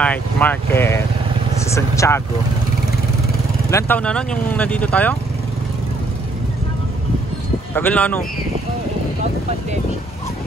Night market sa Santiago. Ilan taon na nun yung nandito tayo? Tagal na ano? Bago pandemic.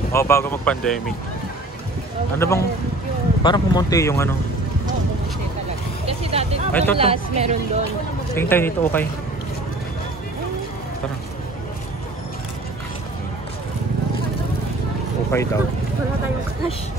Oo, bago mag-pandemic. Ano bang, parang pumunti yung ano? Oo, pumunti talaga. Kasi dati yung last meron doon. Tingin tayo dito, okay? Tara. Okay daw. Wala tayong cash.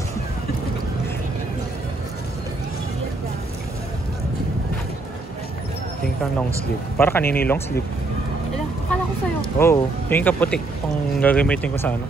Tingin ka long sleeve. Para kanina yung long sleeve. Akala ko sa'yo. Oo. Tingin ka puti. Pang gagamitin ko sa ano.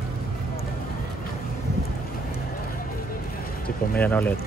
Tipo, may ano ulit.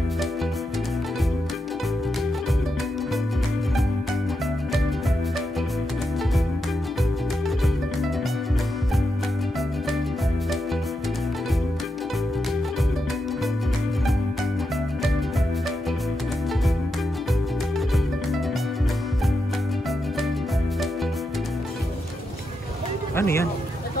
Ano yan? Ito?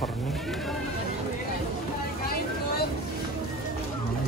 Karne.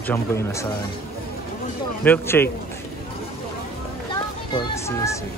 Jumbo inasal. Milkshake. Pork sisig.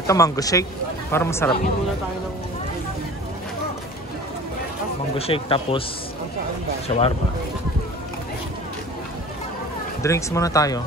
Ito mango shake. Para masarap. Mango shake tapos shawarma. Drinks muna tayo.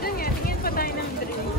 Tingin pa tayo ng drink.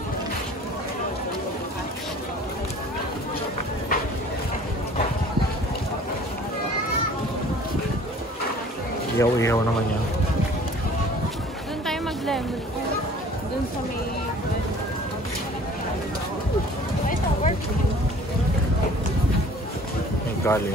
Iyaw-iyaw naman yan. Doon tayo mag-lemon. Doon sa may... Ito, work. May gali.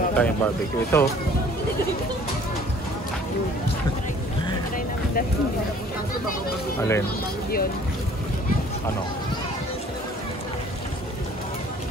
Ito yung barbecue. Ito. Try namin dahil. Alin? Yun. Ano?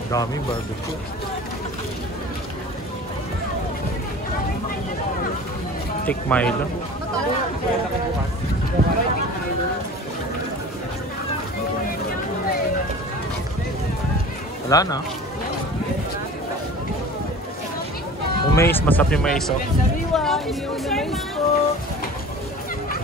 Dami barbecue. Tik Milo. Wala na. Yung mais, masarap yung mais, oh. Sariwa, hindi yung na mais po.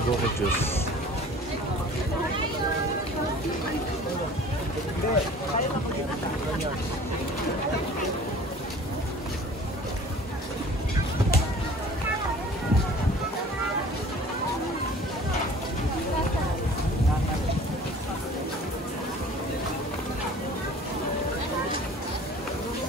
Buko juice.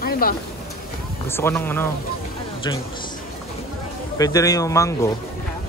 Ano ba? Gusto ko ng ano, drinks. Pwede rin yung mango.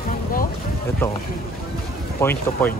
Mango? Ito. Point to point.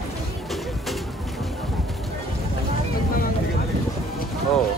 Oo.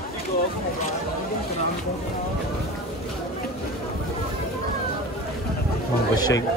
Mango shake.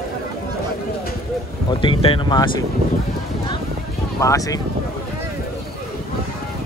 O tingin tayo ng maasim. Maasim.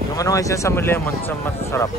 Yung ano nga siya sa lemon, sa masarap.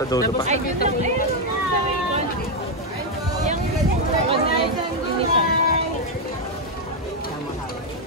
Sa dulo pa. Ay, dito ko. Yung inisa.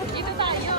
Dito tayo.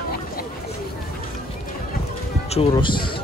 Churros.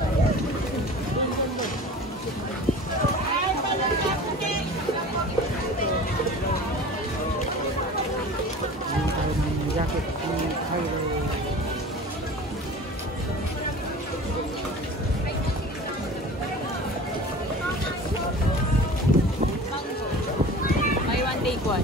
Take one.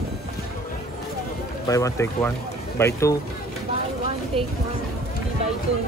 Buy one, take one. Buy two. Buy one, take one. Hindi buy two.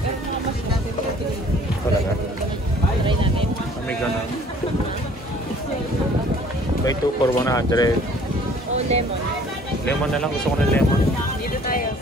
Pero mga mas natin sa delivery. Talaga? Try natin. May ganun. Buy two for 100. O lemon. Lemon na lang. Gusto ko ng lemon. Dito tayo.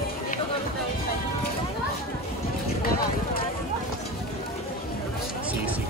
Sisi.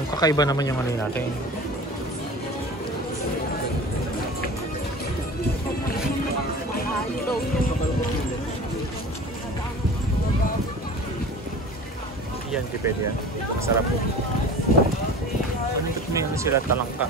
Yung kakaiba naman yung ano natin. Yan, di pwede yan. Masarap po. Panikot mo yun sila talangka.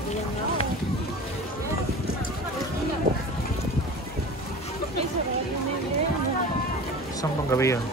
Saan pang gabi yun?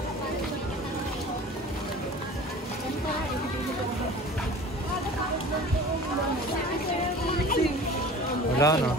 Wala na.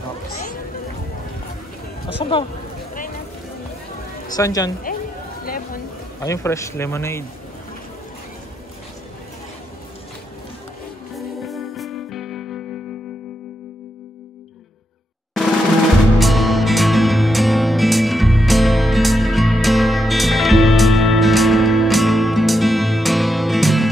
Oops. Asan ba? Saan dyan? Lemon. Ay, yung fresh lemonade.